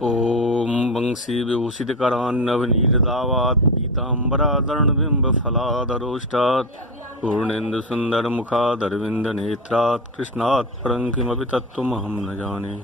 ओम वंशी विभूषितकरान्नवनीरदावात् पीताम्बरादरणबिम्बफलादरोष्टात् पूर्णेन्दुसुन्दरमुखादरविन्दनेत्रात् कृष्णात् परं किमपि तत्त्वमहं न जाने।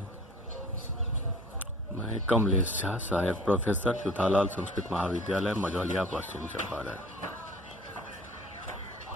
मैं कमलेश झा, सहायक प्रोफेसर, चौथालाल संस्कृत महाविद्यालय, मझौलिया, पश्चिम चंपारण।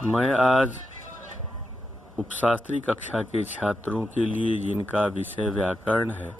मैं आज उपशास्त्री कक्षा के छात्रों के लिए जिनका विषय व्याकरण है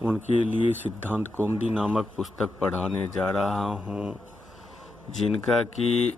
उनके लिए सिद्धांत कौमुदी नामक पुस्तक पढ़ाने जा रहा हूँ, जिनका कि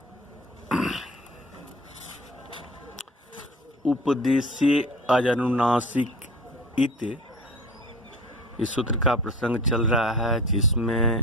उपदेशे अजनुनासिक इत इस सूत्र का प्रसंग चल रहा है, जिसमें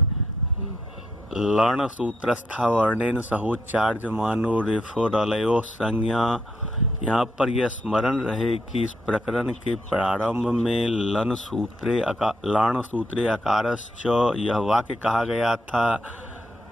लर्ण सूत्रस्था वर्णेन सहोच्चार्यमानो रेफो रलयो संज्ञा। यहाँ पर यह स्मरण रहे कि इस प्रकरण के प्रारंभ में लण सूत्रे अकारश्च यह वाक्य कहा गया था।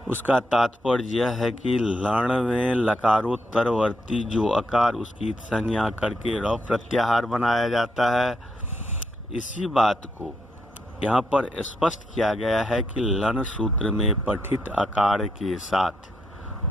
उसका तात्पर्य यह है कि लण में लकारोत्तरवर्ती जो अकार उसकी संज्ञा करके र प्रत्याहार बनाया जाता है। इसी बात को यहाँ पर स्पष्ट किया गया है कि लन सूत्र में पठित अकार के साथ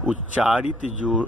उच्चारित जो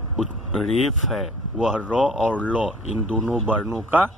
रेफ है वह र और ल इन दोनों वर्णों का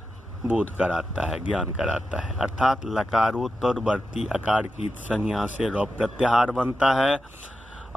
बोध कराता है, ज्ञान कराता है। अर्थात लकारोत्तरवर्ती अकार की संज्ञा से र प्रत्याहार बनता है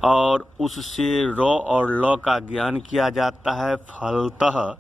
और उससे र और ल का ज्ञान किया जाता है। फलतः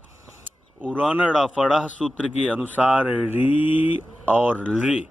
उरण रफड़ह सूत्र के अनुसार री और रे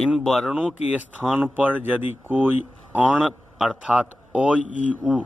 इन वर्णों के स्थान पर यदि कोई अण अर्थात अ ई उ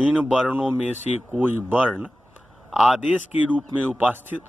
इन वर्णों में से कोई वर्ण आदेश के रूप में उपस्थित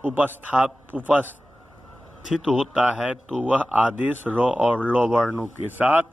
होता है तो वह आदेश र और ल वर्णों के साथ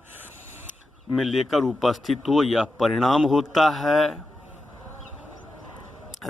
में लेकर उपस्थित हो, यह परिणाम होता है।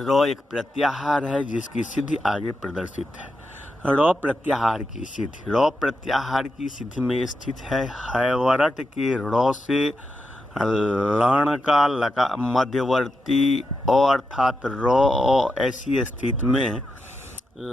र एक प्रत्याहार है जिसकी सिद्धि आगे प्रदर्शित है। र प्रत्याहार की सिद्धि में स्थित है। हैवरट के र से लण का लका मध्यवर्ती अर्थात र ऐसी स्थिति में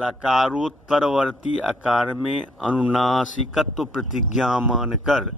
लकारोत्तरवर्ती आकार में अनुनासिकत्व प्रतिज्ञा मानकर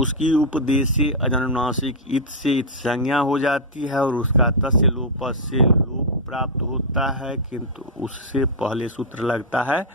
उसकी उपदेशे अजनुनासिक इत से इत संज्ञा हो जाती है और उसका तस्य लोप से लोप प्राप्त होता है, किंतु उससे पहले सूत्र लगता है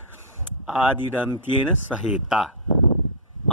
आदिरंत्येन सहेता।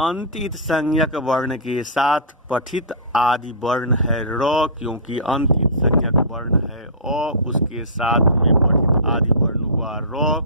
अंत इत संज्ञक वर्ण के साथ पठित आदि वर्ण है र, क्योंकि अंत इत संज्ञक वर्ण है अ, उसके साथ में पठित आदि वर्ण हुआ र।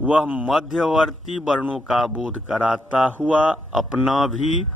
वह मध्यवर्ती वर्णों का बोध कराता हुआ अपना भी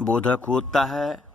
बोधक होता है।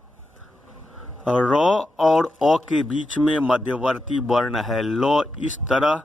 र और अ के बीच में मध्यवर्ती वर्ण है ल। इस तरह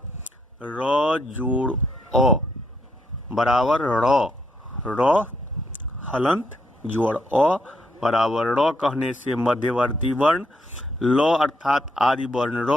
र जोड़ अ बराबर र, र हलंत जोड़ अ बराबर र कहने से मध्यवर्ती वर्ण ल अर्थात आदि वर्ण र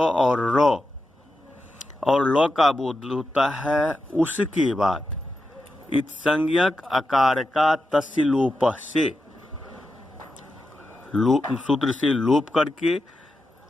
और ल का बोध होता है। उसके बाद इत संज्ञक आकार का तस्य लोप से सूत्र से लोप करके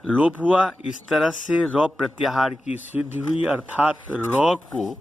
लोप हुआ। इस तरह से र प्रत्याहार की सिद्धि हुई, अर्थात र को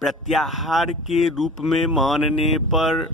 प्रत्याहार के रूप में मानने पर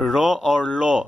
र और ल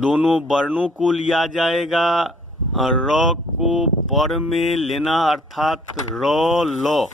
दोनों वर्णों को लिया जाएगा। र को पर में लेना अर्थात र ल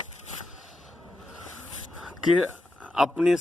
के अपने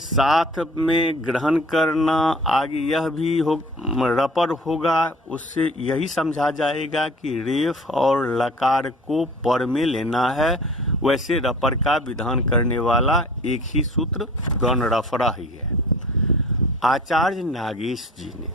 साथ में ग्रहण करना। आगे यह भी रपर होगा, उससे यही समझा जाएगा कि रेफ और लकार को पर में लेना है। वैसे रपर का विधान करने वाला एक ही सूत्र गण रफरा ही है। आचार्य नागेश जी ने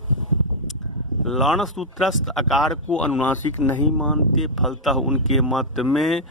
लण सूत्रस्थ आकार को अनुनासिक नहीं मानते, फलतः उनके मत में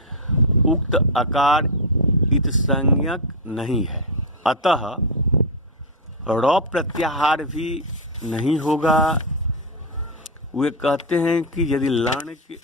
उक्त आकार इत संज्ञक नहीं है, अतः र प्रत्याहार भी नहीं होगा। वे कहते हैं कि यदि लण के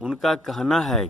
उनका कहना है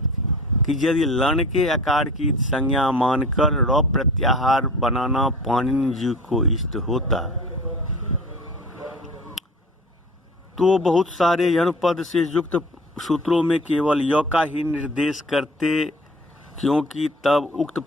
कि यदि लण के आकार की संज्ञा मानकर र प्रत्याहार बनाना पाणिनि जी को इष्ट होता तो बहुत सारे जनपद से युक्त सूत्रों में केवल य का ही निर्देश करते, क्योंकि तब उक्त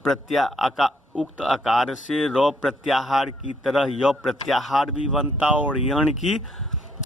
उक्त आकार से र प्रत्याहार की तरह य प्रत्याहार भी बनता और यण की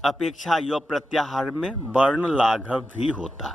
अपेक्षा य प्रत्याहार में वर्ण लाघव भी होता।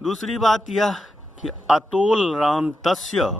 दूसरी बात यह कि अतोलरान्तस्य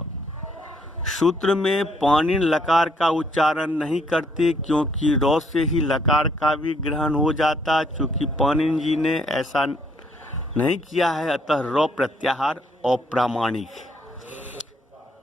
सूत्र में पाणिनि लकार का उच्चारण नहीं करते, क्योंकि र से ही लकार का भी ग्रहण हो जाता। चूंकि पाणिनि जी ने ऐसा नहीं किया है, अतः र प्रत्याहार अप्रामाणिक है।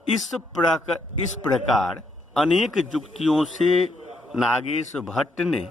इस प्रकार अनेक युक्तियों से नागेश भट्ट ने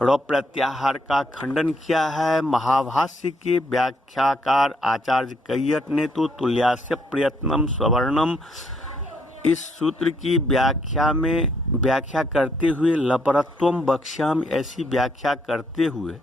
र प्रत्याहार का खंडन किया है। महाभाष्य के व्याख्याकार आचार्य कैयट ने तो तुल्यास्य प्रयत्नम स्ववर्णम इस सूत्र की व्याख्या करते हुए लपरत्वम वक्ष्याम ऐसी व्याख्या करते हुए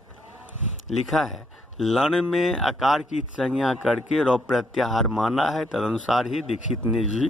लिखा है, लन में आकार की संज्ञा करके र प्रत्याहार माना है, तदनुसार ही दीक्षित ने जी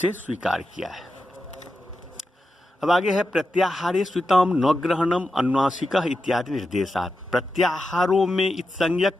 से स्वीकार किया है। अब आगे है प्रत्याहारे स्वीताम न ग्रहणम अनुनासिक इत्यादि निर्देशात। प्रत्याहारों में इत्संज्ञक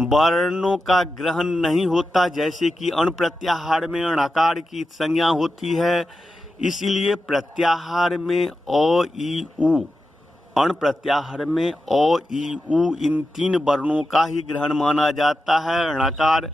वर्णों का ग्रहण नहीं होता, जैसे कि अण प्रत्याहार में अणाकार की संज्ञा होती है। इसीलिए प्रत्याहार में अ ई उ, अण प्रत्याहार में अ ई उ इन तीन वर्णों का ही ग्रहण माना जाता है। अणाकार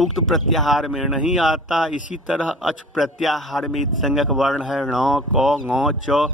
उक्त प्रत्याहार में नहीं आता। इसी तरह अच प्रत्याहार में इत्संज्ञक वर्ण है ण क ङ च,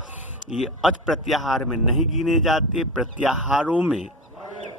ये अच प्रत्याहार में नहीं गिने जाते। प्रत्याहारों में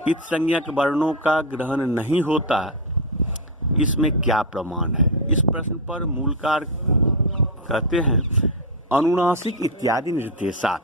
इत्संज्ञक वर्णों का ग्रहण नहीं होता, इसमें क्या प्रमाण है? इस प्रश्न पर मूलकार कहते हैं अनुनासिक इत्यादि निर्देशात।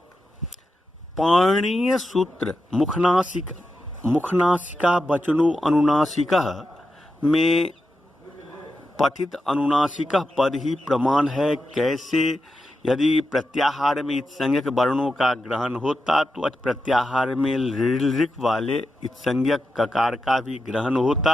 पाणिनीय सूत्र मुखनासिका वचनो अनुनासिकः में पठित अनुनासिक पद ही प्रमाण है। कैसे? यदि प्रत्याहार में इत्संज्ञक वर्णों का ग्रहण होता तो अच प्रत्याहार में ऋ वाले इत्संज्ञक ककार का भी ग्रहण होता।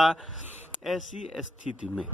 ऐसी स्थिति में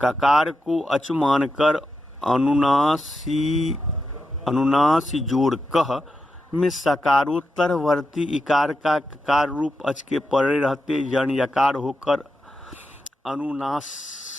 ककार को अच मानकर अनुनासी जोड़ कह में सकारोत्तरवर्ती इकार का ककार रूप अच के परे रहते जन यकार होकर अनुनासिक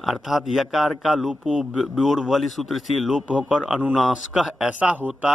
अर्थात यकार का लोपो व्योड़ वाली सूत्र से लोप होकर अनुनासिक ऐसा होता।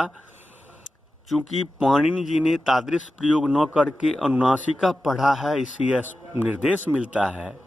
चूंकि पाणिनि जी ने तादृश प्रयोग न करके अनुनासिका पढ़ा है, इससे यह निर्देश मिलता है,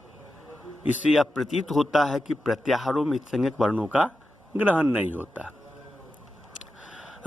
इससे यह प्रतीत होता है कि प्रत्याहारों में इत्संज्ञक वर्णों का ग्रहण नहीं होता।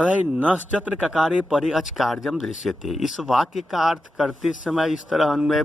नश्चत्र ककारे परे अच कार्यम दृश्यते। इस वाक्य का अर्थ करते समय इस तरह अन्वय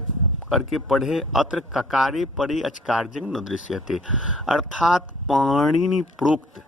करके पढ़े, अत्र ककारे परे अच कार्यम न दृश्यते, अर्थात पाणिनि प्रोक्त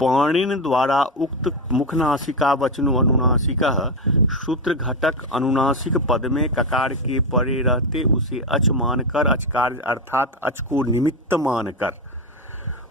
पाणिनि द्वारा उक्त मुखनासिका वचनो अनुनासिकः सूत्र घटक अनुनासिक पद में ककार के परे रहते उसे अच मानकर अचकार अर्थात अच को निमित्त मानकर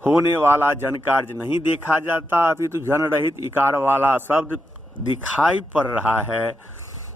होने वाला जन कार्य नहीं देखा जाता, अपितु जन रहित इकार वाला शब्द दिखाई पड़ रहा है।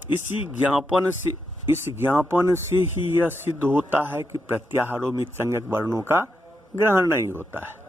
इस ज्ञापन से ही यह सिद्ध होता है कि प्रत्याहारों में इत्संज्ञक वर्णों का ग्रहण नहीं होता है।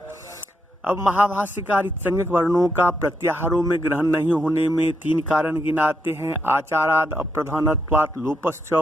अब महाभाष्यकार इत्संज्ञक वर्णों का प्रत्याहारों में ग्रहण नहीं होने में तीन कारण गिनाते हैं। आचाराद अप्रधानत्वात् लोपश्च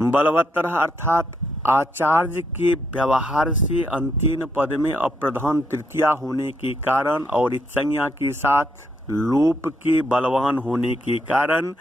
बलवत्तरः अर्थात आचार्य के व्यवहार से अंत्येन पद में अप्रधान तृतीया होने के कारण और इत्संज्ञा के साथ लोप के बलवान होने के कारण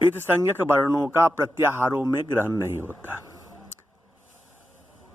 इत्संज्ञक वर्णों का प्रत्याहारों में ग्रहण नहीं होता।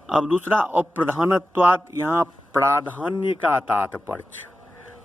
अब दूसरा अप्रधानत्वात्, यहाँ प्राधान्य का तात्पर्य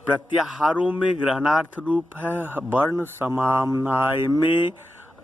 प्रत्याहारों में ग्रहणार्थ रूप है। वर्ण समाम्नाय में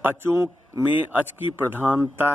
अचों में अच की प्रधानता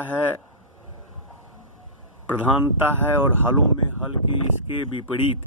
है और हलों में हल की इसके विपरीत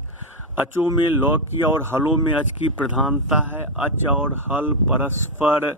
अचों में लौ की और हलों में अच की प्रधानता है। अच और हल परस्पर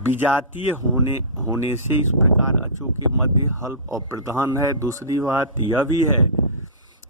विजातीय होने से इस प्रकार अचों के मध्य हल अप्रधान है। दूसरी बात यह भी है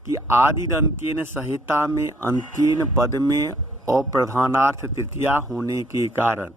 कि आदि अंत्येन संहिता में अंत्येन पद में अप्रधानार्थ तृतीया होने के कारण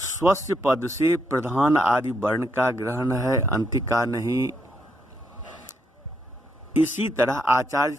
स्वस्य पद से प्रधान आदि वर्ण का ग्रहण है, अंत्य का नहीं। इसी तरह आचार्य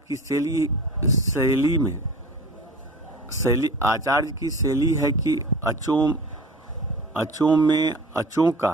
की शैली है कि अचों में अचों का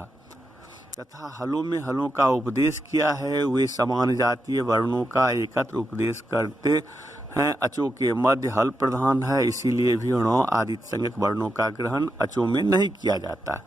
तथा हलों में हलों का उपदेश किया है। वे समान जातीय वर्णों का एकत्र उपदेश करते हैं। अचों के मध्य हल प्रधान है, इसीलिए भी ण आदि संज्ञक वर्णों का ग्रहण अचों में नहीं किया जाता।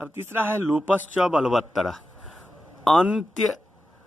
अब तीसरा है लोपश्च बलवत्तर। अंत्य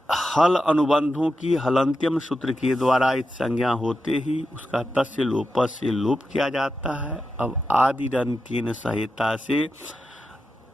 हल अनुबंधों की हलंत्यम सूत्र के द्वारा इत संज्ञा होते ही उसका तस्य लोपस से लोप किया जाता है। अब आदि दंतीन सहिता से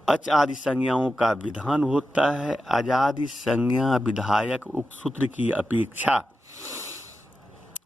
अच आदि संज्ञाओं का विधान होता है। अजादि संज्ञा विधायक उक्त सूत्र की अपेक्षा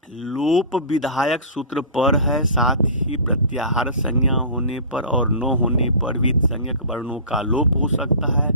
लोप विधायक सूत्र पर है। साथ ही प्रत्याहार संज्ञा होने पर और न होने पर भी संज्ञक वर्णों का लोप हो सकता है,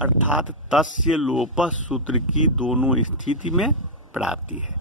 अर्थात तस्य लोप सूत्र की दोनों स्थिति में प्राप्ति है।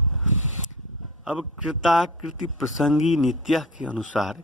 अब कृताकृति प्रसंगी नित्य के अनुसार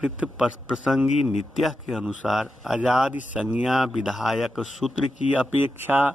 प्रसंगी नित्य के अनुसार अजादि संज्ञा विधायक सूत्र की अपेक्षा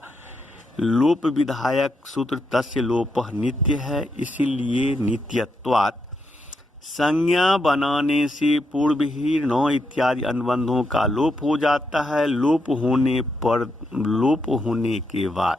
लोप विधायक सूत्र तस्य लोप नित्य है। इसीलिए नित्यत्वात् संज्ञा बनाने से पूर्व ही न इत्यादि अनुबंधों का लोप हो जाता है। लोप होने के बाद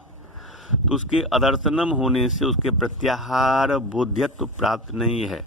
तो उसके अदर्शनम होने से उसके प्रत्याहार बोध्यत्व प्राप्त नहीं है।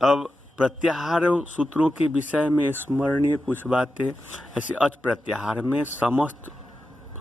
अब प्रत्याहार सूत्रों के विषय में स्मरणीय कुछ बातें। ऐसे अच प्रत्याहार में समस्त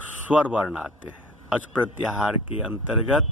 स्वर वर्ण आते हैं। अच प्रत्याहार के अंतर्गत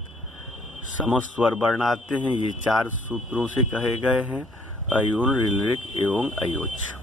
समस्त स्वर वर्ण आते हैं। ये 4 सूत्रों से कहे गए हैं, अयून, ऋलृक एवं अयोच।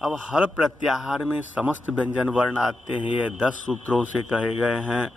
अब हल प्रत्याहार में समस्त व्यंजन वर्ण आते हैं। ये 10 सूत्रों से कहे गए हैं।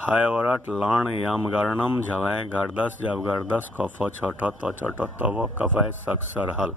है वरट लण यम गर्णम झवै गर्दस जब गर्दस कफ छठ तचट तव कफय सक्सर हल।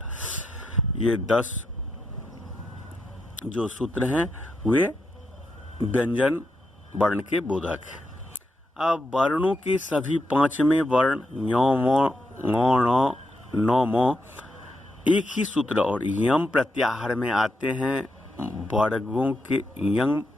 ये 10 जो सूत्र हैं वे व्यंजन वर्ण के बोधक हैं। अब वर्णों के सभी 5वें वर्ण ञ म न म एक ही सूत्र और यम प्रत्याहार में आते हैं। वर्गों के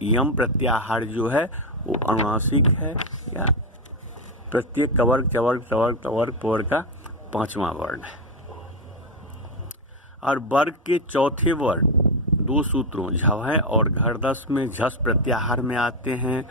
यम प्रत्याहार जो है वो अनुनासिक है या प्रत्येक कवर्ग चवर्ग तवर्ग तवर्ग पवर्ग का 5वां वर्ण है। और वर्ग के चौथे वर्ण 2 सूत्रों झवै और घरदस में झस प्रत्याहार में आते हैं।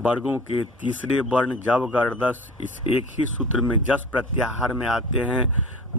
वर्गों के तीसरे वर्ण जब गर्दस इस एक ही सूत्र में जस प्रत्याहार में आते हैं।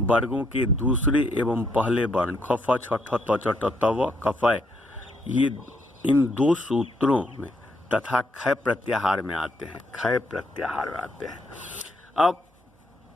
वर्गों के दूसरे एवं पहले वर्ण खफ छठ तचट तव कफय ये इन 2 सूत्रों में तथा खय प्रत्याहार में आते हैं। खय प्रत्याहार में आते हैं। अब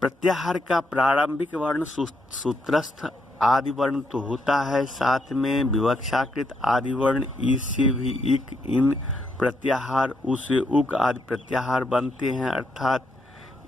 प्रत्याहार का प्रारंभिक वर्ण सूत्रस्थ आदि वर्ण तो होता है, साथ में विवक्षाकृत आदि वर्ण ई से भी इक इन प्रत्याहार उ से उक आदि प्रत्याहार बनते हैं, अर्थात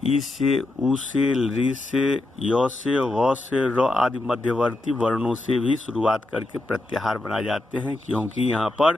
ई से उ से ऋ से य से व से र आदि मध्यवर्ती वर्णों से भी शुरुआत करके प्रत्याहार बनाए जाते हैं, क्योंकि यहाँ पर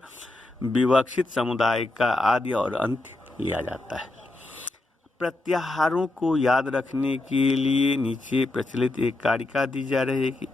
विवक्षित समुदाय का आदि और अंत लिया जाता है। प्रत्याहारों को याद रखने के लिए नीचे प्रचलित एक कारिका दी जा रही है कि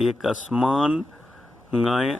एक अस्मान ङय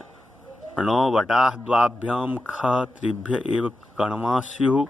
णो वटाह द्वाभ्याम ख त्रिभ्य एव कणमा स्युः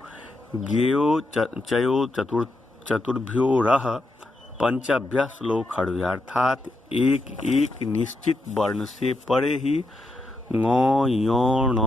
ज्ञेयो चयो चतुर्भ्यो रह पंचभ्य श्लोक खड़व्य, अर्थात एक एक निश्चित वर्ण से परे ही ङ य ण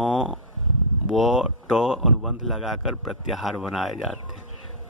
व ट अनुबंध लगाकर प्रत्याहार बनाए जाते हैं।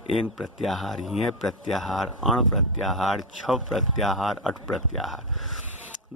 एन प्रत्याहार, य प्रत्याहार, अण प्रत्याहार, छ प्रत्याहार, अट प्रत्याहार।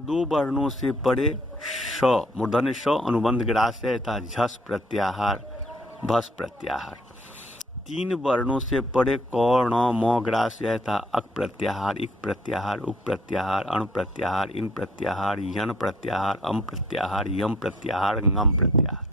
2 वर्णों से परे श मूर्धन्य श अनुबंध ग्रास्य तथा झस प्रत्याहार, भस प्रत्याहार। 3 वर्णों से परे क ण म ग्रास्य तथा अक प्रत्याहार, इक प्रत्याहार, उक प्रत्याहार, अण प्रत्याहार, इन प्रत्याहार, यन प्रत्याहार, अम प्रत्याहार, यम प्रत्याहार, ngम प्रत्याहार।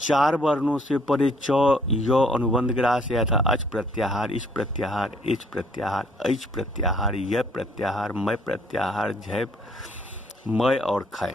4 वर्णों से परे च य अनुबंध ग्रास्य तथा अच प्रत्याहार, इच प्रत्याहार, एच प्रत्याहार, ऐच प्रत्याहार, य प्रत्याहार, मय प्रत्याहार, झय, मय और खय।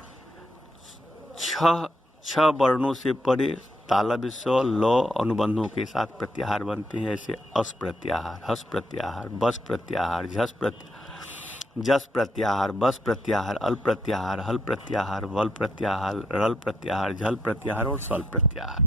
6 वर्णों से परे तालव्य स ल अनुबंधों के साथ प्रत्याहार बनते हैं, जैसे अस प्रत्याहार, हस प्रत्याहार, बस प्रत्याहार, झस प्रत्याहार, जस प्रत्याहार, बस प्रत्याहार, अल प्रत्याहार, हल प्रत्याहार, वल प्रत्याहार, रल प्रत्याहार, झल प्रत्याहार और सल प्रत्याहार।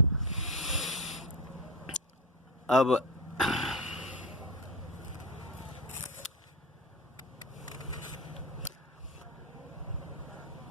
अब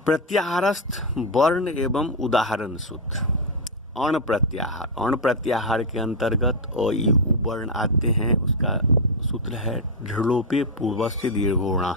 प्रत्याहारस्थ वर्ण एवं उदाहरण सूत्र। अण प्रत्याहार, अण प्रत्याहार के अंतर्गत अ ई उ वर्ण आते हैं, उसका सूत्र है ढलोपे पूर्वस्य दीर्घोणा।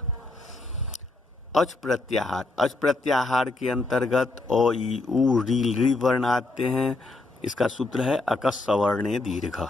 अच प्रत्याहार, अच प्रत्याहार के अंतर्गत अ ई उ री वर्ण आते हैं, इसका सूत्र है अकस सवर्णे दीर्घ।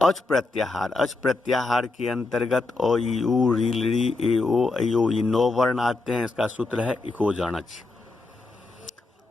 अच प्रत्याहार, अच प्रत्याहार के अंतर्गत अ ई उ री ए ओ ऐ ओ ई नौ वर्ण आते हैं, इसका सूत्र है इकोजणच।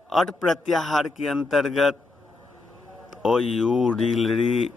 अट प्रत्याहार के अंतर्गत अ ई उ री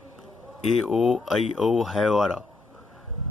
ए ओ ऐ ओ है और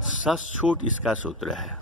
सस छूट, इसका सूत्र है।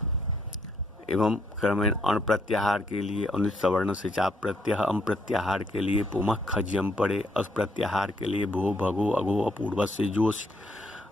एवं क्रमेण अण प्रत्याहार के लिए अनुदित सवर्ण से चाप प्रत्यय, अम प्रत्याहार के लिए पुमख खज्यम पड़े, अस प्रत्याहार के लिए भो भगो अघो अपूर्व से जोश,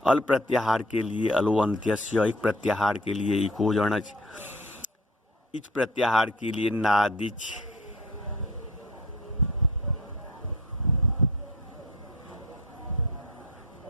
अल प्रत्याहार के लिए अलो अंत्यस्य, इक प्रत्याहार के लिए इकोजणच, इच प्रत्याहार के लिए नादिच,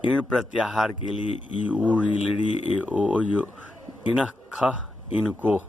इन प्रत्याहार के लिए ई उ री ए ओ यो इनः ख इनको,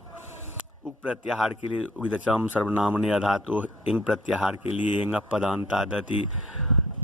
उक प्रत्याहार के लिए उगिदचम सर्वनामने अधातु, इंग प्रत्याहार के लिए इंग पदांतादति,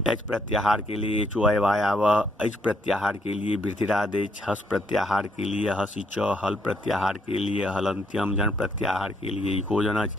एच प्रत्याहार के लिए चोय वायाव, ऐच प्रत्याहार के लिए वृद्धिरादेच, हस प्रत्याहार के लिए हसिच, हल प्रत्याहार के लिए हलंत्यम, जन प्रत्याहार के लिए इकोजनच,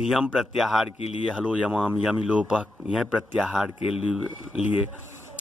यम प्रत्याहार के लिए हलो यमाम यमिलोपक, यह प्रत्याहार के लिए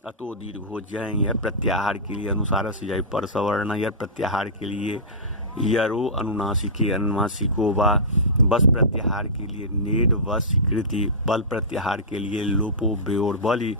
अतो दीर्घो जय, यह प्रत्याहार के लिए अनुसार से जय पर सवर्ण, यह प्रत्याहार के लिए यरो अनुनासिके अनुनासिको वा, बस प्रत्याहार के लिए नेड व स्वीकृति, बल प्रत्याहार के लिए लोपो बेओर बलि,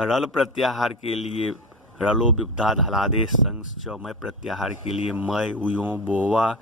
रल प्रत्याहार के लिए रलो विपदाद हलादेश संच, मय प्रत्याहार के लिए मय उयो बोवा,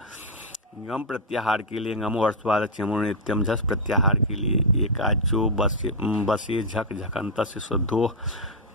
गम प्रत्याहार के लिए गमो अर्थवाद चमो नित्यम, झस प्रत्याहार के लिए एकाचो बसे झक झकंत से शुद्धो,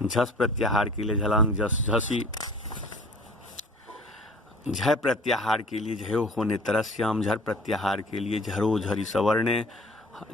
झस प्रत्याहार के लिए झलांग झस झसी, झय प्रत्याहार के लिए झयो होने तरस्याम, झर प्रत्याहार के लिए झरो झरी सवर्णे,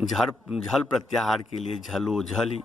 झल प्रत्याहार के लिए झलो झली,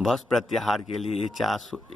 भस प्रत्याहार के लिए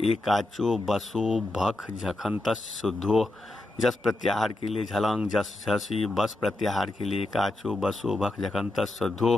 एकाचो बसो भख झखंतस शुद्धो, जस प्रत्याहार के लिए झलांग झस झसी, बस प्रत्याहार के लिए एकाचो बसो भख झखंतस शुद्धो,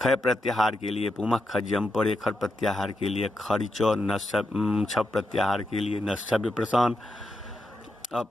खय प्रत्याहार के लिए पुमख खज्यम पड़े, खर प्रत्याहार के लिए खरिचो, छप प्रत्याहार के लिए नश्य प्रसान। अब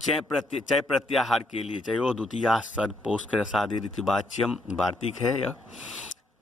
चय प्रत्याहार के लिए चयो द्वितीया सद पौष्करसादि रीतिवाच्यम वार्तिक है यह।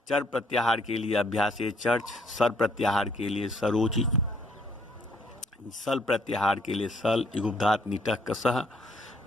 चर प्रत्याहार के लिए अभ्यास चर्च, सर प्रत्याहार के लिए सरोचि, सल प्रत्याहार के लिए सल इगुब्धात निटह कसह,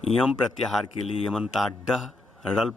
यम प्रत्याहार के लिए यमंताड्डह, रल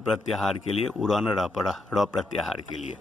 प्रत्याहार के लिए उरन रपड़, र प्रत्याहार के लिए।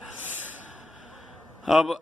अब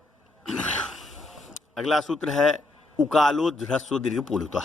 अगला सूत्र है उकालो ह्रस्व दीर्घ पूलुता।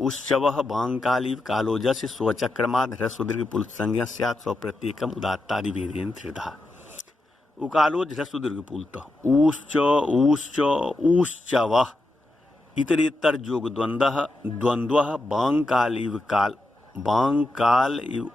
उश्चवः भांकाली कालो जस्य स्वचक्रमाद ह्रस्व दीर्घ पुलुत संज्ञा स्यात् स्वप्रत्येकम उदात्तादि भेदेन त्रिधा। उकालो ह्रस्व दीर्घ पूलुता उश्चवः इतरेतर जोग द्वंद्वः बांकाल इव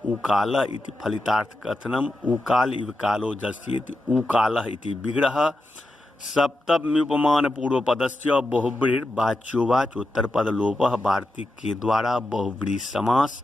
उकाल इति फलितार्थ कथनम उकाल इव कालो जस्येति उकालः इति विग्रह सप्तम्युपमान पूर्व पदस्य बहुव्रीहि वाच्योवाचोत्तर पद लोपः वार्तिक के द्वारा बहुव्रीहि समास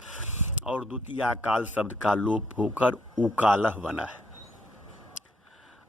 और द्वितीय काल शब्द का लोप होकर उकालः बना है।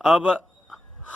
अब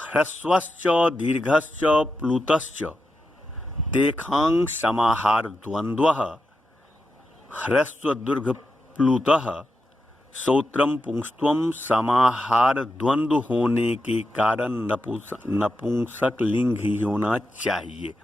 ह्रस्वश्च दीर्घश्च प्लुतश्च तेखांग समाहार द्वंद्वः ह्रस्व दीर्घ प्लुतः सौत्रम पुंस्त्वम समाहार द्वंद्व होने के कारण नपुंसक लिंग ही होना चाहिए,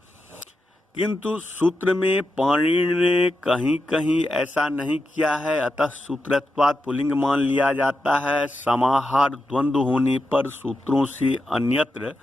किंतु सूत्र में पाणिनि ने कहीं कहीं ऐसा नहीं किया है, अतः सूत्रत्वात् पुल्लिंग मान लिया जाता है। समाहार द्वंद्व होने पर सूत्रों से अन्यत्र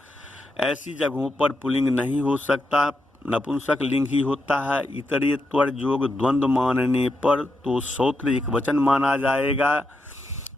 ऐसी जगहों पर पुल्लिंग नहीं हो सकता, नपुंसक लिंग ही होता है। इतरेतर जोग द्वंद्व मानने पर तो सौत्र एक वचन माना जाएगा।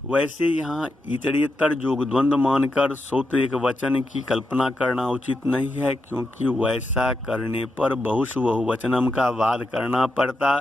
वैसे यहाँ इतरेतर जोग द्वंद्व मानकर सूत्र एक वचन की कल्पना करना उचित नहीं है, क्योंकि वैसा करने पर बहुश बहुवचनम का वाद करना पड़ता।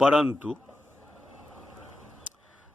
परंतु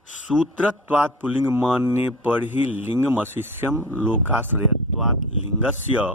सूत्रत्वात् पुल्लिंग मानने पर ही लिंगम अशिष्यम लोकाश्रयत्वात् लिंगस्य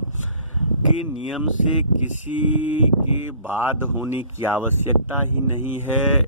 के नियम से किसी के बाद होने की आवश्यकता ही नहीं है।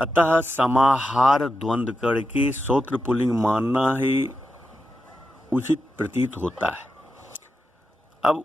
अतः समाहार द्वंद्व करके सूत्र पुल्लिंग मानना ही उचित प्रतीत होता है। अब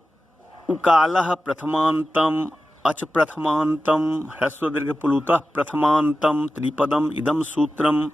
उकालः प्रथमांतम अच प्रथमांतम ह्रस्व दीर्घ प्लुतः प्रथमांतम त्रिपदम इदम सूत्रम,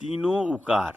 तीनों उकार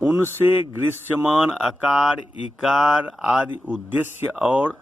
उनसे दृश्यमान अकार इकार आदि उद्देश्य और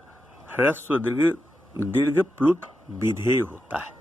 ह्रस्व दीर्घ प्लुत विधेय होता है।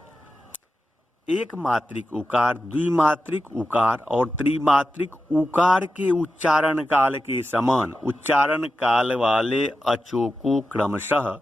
एक मात्रिक उकार, द्विमात्रिक उकार और त्रिमात्रिक उकार के उच्चारण काल के समान उच्चारण काल वाले अचों को क्रमशः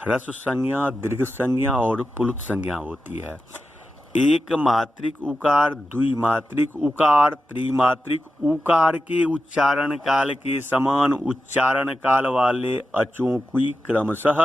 ह्रस्व संज्ञा, दीर्घ संज्ञा और प्लुत संज्ञा होती है। एक मात्रिक उकार, द्विमात्रिक उकार, त्रिमात्रिक उकार के उच्चारण काल के समान उच्चारण काल वाले अचों की क्रमशः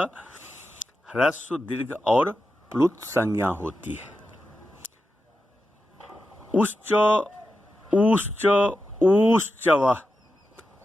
ह्रस्व, दीर्घ और प्लुत संज्ञा होती है। उश्च, ऊश्च, ऊश्चवः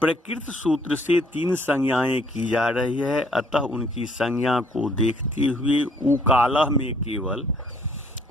प्रकृत सूत्र से तीन संज्ञाएं की जा रही है। अतः उनकी संज्ञा को देखते हुए उकालह में केवल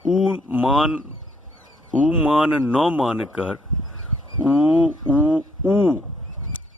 उ मान न मानकर उ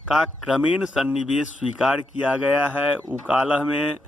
का क्रमेण सन्निवेश स्वीकार किया गया है। उकालह में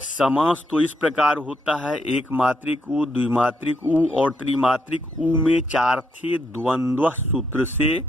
समास तो इस प्रकार होता है, एक मात्रिक उ, द्विमात्रिक उ और त्रिमात्रिक उ में चार्थे द्वंद्व सूत्र से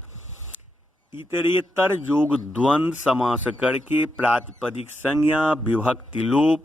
इतरेतर जोग द्वंद्व समास करके प्रातिपदिक संज्ञा विभक्ति लोप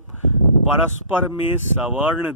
परस्पर में सवर्ण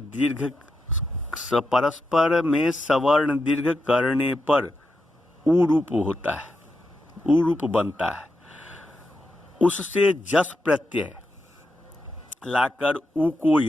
दीर्घ करने पर उ रूप होता है, उ रूप बनता है। उससे जस प्रत्यय लाकर उ को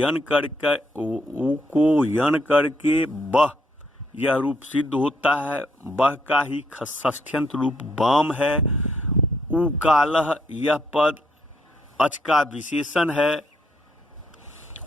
यन करके बह यह रूप सिद्ध होता है। बह का ही षष्ठ्यंत रूप वाम है। उकालह यह पद अच का विशेषण है।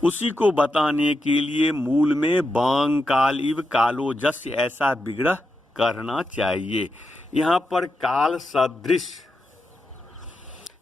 उसी को बताने के लिए मूल में बांग काल इव कालो जस्य ऐसा विग्रह करना चाहिए। यहाँ पर काल सदृश,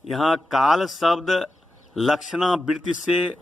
यहाँ काल शब्द लक्षणावृत्ति से,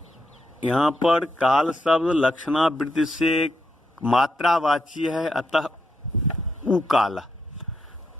यहाँ पर काल शब्द लक्षणावृत्ति से मात्रावाची है। अतः उकाल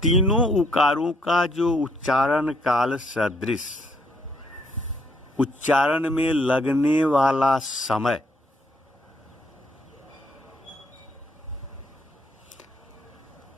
तीनों उकारों का जो उच्चारण काल सदृश, उच्चारण में लगने वाला समय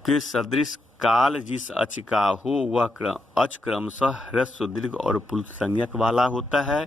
के सदृश काल जिस अच का हो वह अच क्रमशः ह्रस्व, दीर्घ और प्लुत संज्ञक वाला होता है।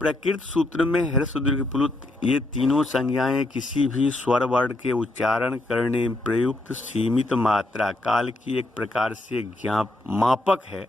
प्रकृत सूत्र में ह्रस्व, दीर्घ, प्लुत ये तीनों संज्ञाएं किसी भी स्वर वर्ण के उच्चारण करने में प्रयुक्त सीमित मात्रा काल की एक प्रकार से मापक है।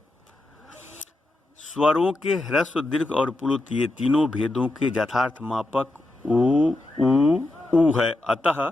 स्वरों के ह्रस्व, दीर्घ और प्लुत ये तीनों भेदों के यथार्थ मापक उ है। अतः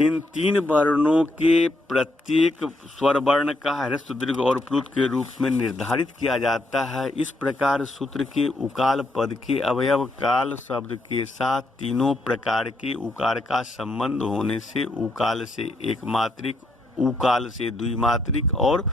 इन तीन वर्णों के प्रत्येक स्वर वर्ण का ह्रस्व, दीर्घ और प्लुत के रूप में निर्धारित किया जाता है। इस प्रकार सूत्र के उकाल पद के अवयव काल शब्द के साथ तीनों प्रकार के उकार का संबंध होने से उकाल से एक मात्रिक, उकाल से द्विमात्रिक और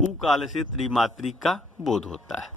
उकाल से त्रिमात्रिक का बोध होता है।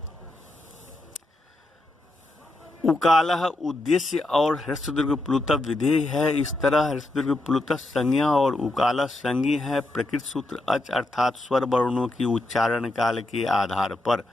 उकालः उद्देश्य और ह्रस्व, दीर्घ, प्लुत विधेय है। इस तरह ह्रस्व, दीर्घ, प्लुत संज्ञा और उकालः संज्ञा है। प्रकृत सूत्र अच अर्थात स्वर वर्णों की उच्चारण काल के आधार पर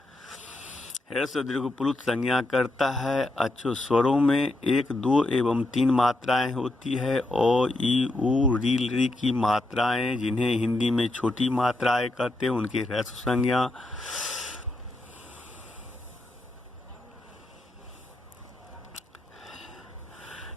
ह्रस्व, दीर्घ, प्लुत संज्ञा करता है। अच्छो स्वरों में 1, 2 एवं 3 मात्राएं होती है। ओ, ई, उ, री, री की मात्राएं जिन्हें हिंदी में छोटी मात्राएं कहते हैं, उनकी ह्रस्व संज्ञा।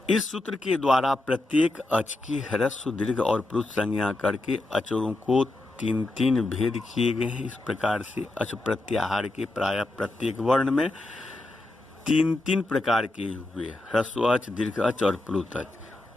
इस सूत्र के द्वारा प्रत्येक अच की ह्रस्व, दीर्घ और प्लुत संज्ञा करके अचरों को 3-3 भेद किए गए हैं। इस प्रकार से अच प्रत्याहार के प्रायः प्रत्येक वर्ण में 3-3 प्रकार के हुए, ह्रस्व अच, दीर्घ अच और प्लुत अच।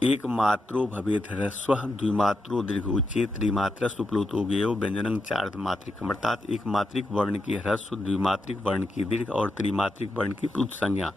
एक मात्रो भवेद ह्रस्व द्विमात्रो दीर्घ उच्चे त्रिमात्रा सुप्लुतो गेयो व्यंजनं चार्ध मात्रिकम, अर्थात एक मात्रिक वर्ण की ह्रस्व, द्विमात्रिक वर्ण की दीर्घ और त्रिमात्रिक वर्ण की प्लुत संज्ञा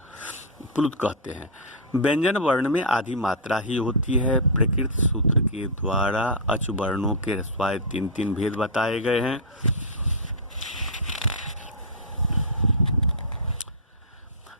प्लुत कहते हैं। व्यंजन वर्ण में आधी मात्रा ही होती है। प्रकृत सूत्र के द्वारा अच वर्णों के ह्रस्वाय 3 भेद बताए गए हैं।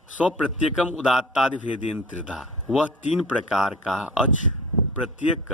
सौ प्रत्येकम उदात्तादि भेदेन त्रिधा, वह 3 प्रकार का अच प्रत्येक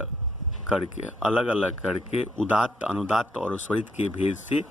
करके अलग अलग करके उदात्त, अनुदात्त और स्वरित के भेद से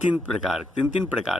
3 प्रकार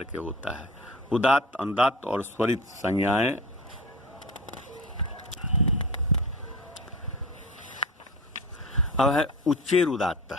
के होता है। उदात्त, अनुदात्त और स्वरित संज्ञाएं अब है उच्चेर उदात्त।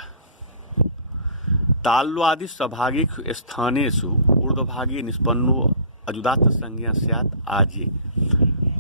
ताल्वादि सभागिक स्थानेषु ऊर्ध्वभागे निष्पन्नो अजुदात्त संज्ञा स्यात् आजे।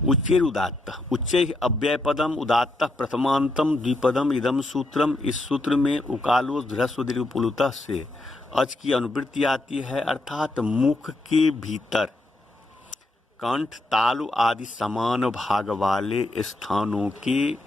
उच्चेर उदात्त, उच्चै अव्यय पदम उदात्त प्रथमांतम द्विपदम इदम सूत्रम। इस सूत्र में उकालो ह्रस्व दीर्घ पुलुतः से अच की अनुवृत्ति आती है, अर्थात मुख के भीतर कंठ, तालु आदि समान भाग वाले स्थानों के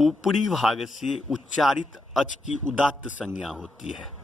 ऊपरी भाग से उच्चारित अच की उदात्त संज्ञा होती है।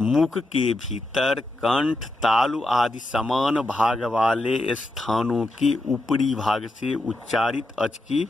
मुख के भीतर कंठ, तालु आदि समान भाग वाले स्थानों के ऊपरी भाग से उच्चारित अच की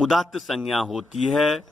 उदात्त संज्ञा होती है।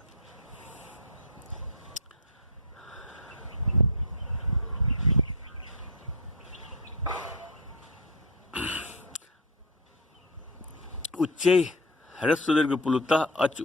उच्चै ह्रस्व दीर्घ पुलुतः अच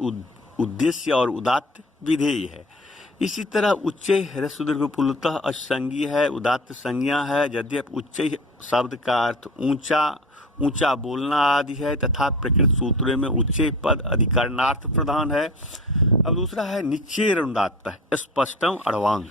उद्देश्य और उदात्त विधेय है। इसी तरह उच्चै ह्रस्व दीर्घ पुलुतः अच संज्ञी है, उदात्त संज्ञा है। यद्यपि उच्चै शब्द का अर्थ ऊंचा, ऊंचा बोलना आदि है तथा प्रकृत सूत्रों में उच्चै पद अधिकरणार्थ प्रधान है। अब दूसरा है निचेर अनुदात्त, स्पष्टम अड़वांग।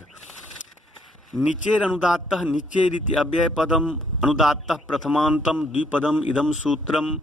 निचेर अनुदात्त, निचेरिति अव्यय पदम अनुदात्त प्रथमांतम द्विपदम इदम सूत्रम।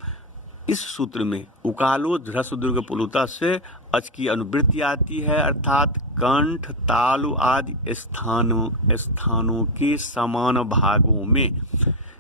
इस सूत्र में उकालो ह्रस्व दीर्घ पुलुतः से अच की अनुवृत्ति आती है, अर्थात कंठ, तालु आदि स्थानों के समान भागों में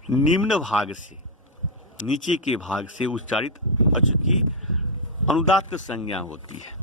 निम्न भाग से, नीचे के भाग से उच्चारित अच की अनुदात्त संज्ञा होती है।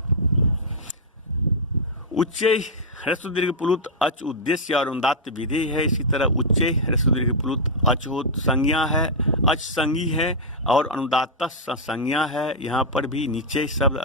उच्चै ह्रस्व दीर्घ पुलुत अच उद्देश्य और अनुदात्त विधेय है। इसी तरह उच्चै ह्रस्व दीर्घ पुलुत अच संज्ञा है, अच संज्ञी है और अनुदात्त संज्ञा है। यहाँ पर भी नीचे शब्द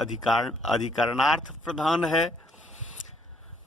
अधिकरणार्थ प्रधान है।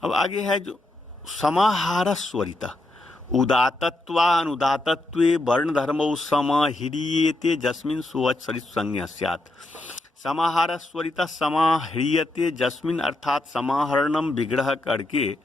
अब आगे है जो समाहार स्वरित। उदात्तत्वा अनुदात्तत्वे वर्ण धर्मौ समाह्रियेते जस्मिन् सोऽच सरित संज्ञा स्यात्। समाहार स्वरित समाह्रियते जस्मिन, अर्थात समाहरणम विग्रह करके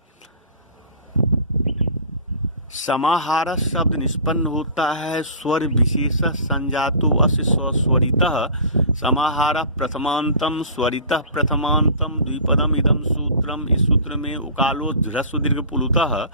समाहार शब्द निष्पन्न होता है। स्वर विशेष संजातो अस्य स्वरितः समाहार प्रथमांतम स्वरितः प्रथमांतम द्विपदम इदम सूत्रम। इस सूत्र में उकालो ह्रस्व दीर्घ पुलुतः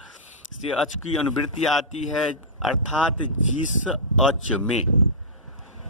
से अच की अनुवृत्ति आती है, अर्थात जिस अच में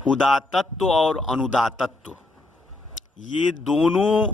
उदात्तत्व और अनुदात्तत्व ये दोनों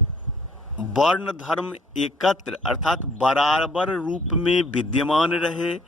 वर्ण धर्म एकत्र अर्थात बराबर रूप में विद्यमान रहे,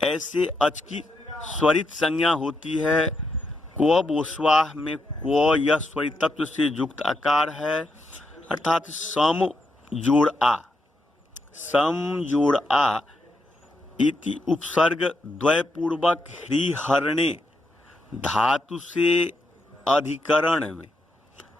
ऐसे अच की स्वरित संज्ञा होती है। क्व बोस्वाह में क्व यह स्वरितत्व से युक्त आकार है, अर्थात सम जोड़ आ इति उपसर्ग द्वयपूर्वक ह्रीहरणे धातु से अधिकरण में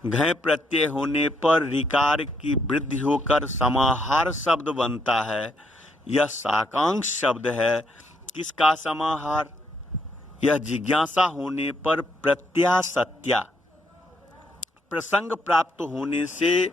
घय प्रत्यय होने पर ऋकार की वृद्धि होकर समाहार शब्द बनता है। यह साकांक्ष शब्द है। किसका समाहार? यह जिज्ञासा होने पर प्रत्यासत्या प्रसंग प्राप्त होने से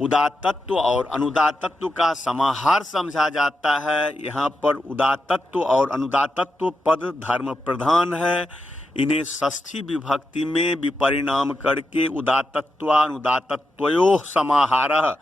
उदात्तत्व और अनुदात्तत्व का समाहार समझा जाता है। यहाँ पर उदात्तत्व और अनुदात्तत्व पद धर्म प्रधान है। इन्हें षष्ठी विभक्ति में विपरिणाम करके उदात्तत्वानुदात्तत्वयोः समाहारः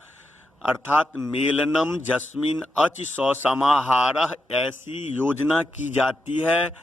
अर्थात मेलनम जस्मिन अच सौ समाहारः ऐसी योजना की जाती है।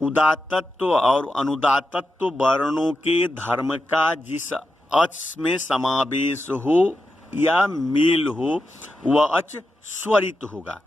उदात्तत्व और अनुदात्तत्व वर्णों के धर्म का जिस अच में समावेश हो या मेल हो वह अच स्वरित होगा।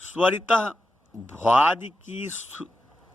स्वरितः भ्वादि की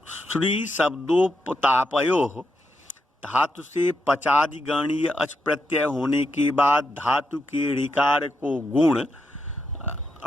श्री शब्दोपतापयोः धातु से पचादि गणीय अच प्रत्यय होने के बाद धातु के ऋकार को गुण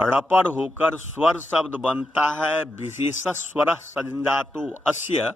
ड़पर होकर स्वर शब्द बनता है। विशेष स्वर संजातो अस्य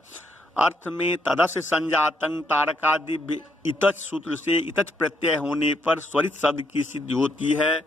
अर्थ में तदस्य संजातं तारकादि इतच सूत्र से इतच प्रत्यय होने पर स्वरित शब्द की सिद्धि होती है।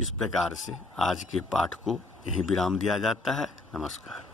इस प्रकार से आज के पाठ को यही विराम दिया जाता है। नमस्कार।